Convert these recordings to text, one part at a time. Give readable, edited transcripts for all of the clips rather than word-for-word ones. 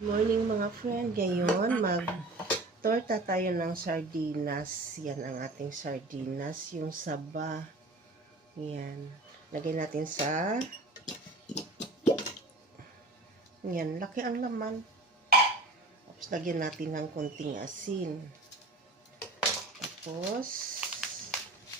Morning mga friend, ngayon mag-torta tayo ng sardinas. Yan ang ating sardinas, yung saba. Yan. Lagay natin sa yan, laki ang laman. Tapos lagyan natin ng konting asin. Tapos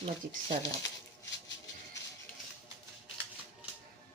magic sarap.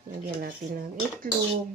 Lagyan natin ng itlog.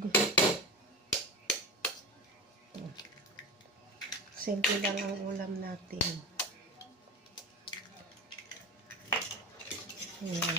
Simple lang ang ulam natin. Ayan.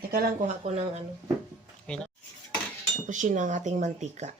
Teka lang, kuha ko ng ano. Tapos yun ang ating mantika.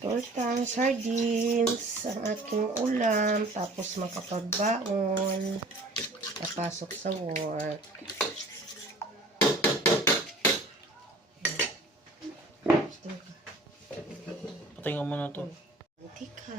Tortang sardines, ang aking ulam, tapos makapagbaon, papasok sa work. Patingin mo na to. Mantika.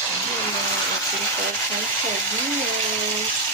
Ayan ang ating tortang sardines.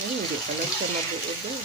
Hindi pala siya mabuo doon.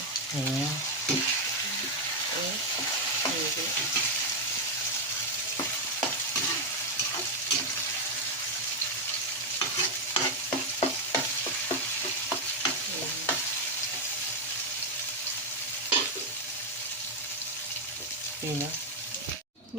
Hindi.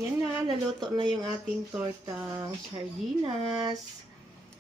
Yan na, naluto na yung ating tortang sardinas.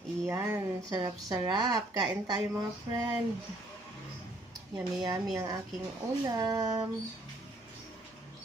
Iyan, sarap-sarap. Kain tayo mga friend. Yummy-yummy ang aking ulam.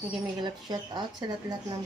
Mega shout out sa lahat ng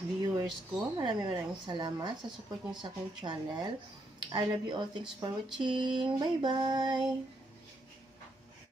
viewers ko. Maraming salamat sa support niyo sa aking channel. I love you all. Thanks for watching. Bye-bye!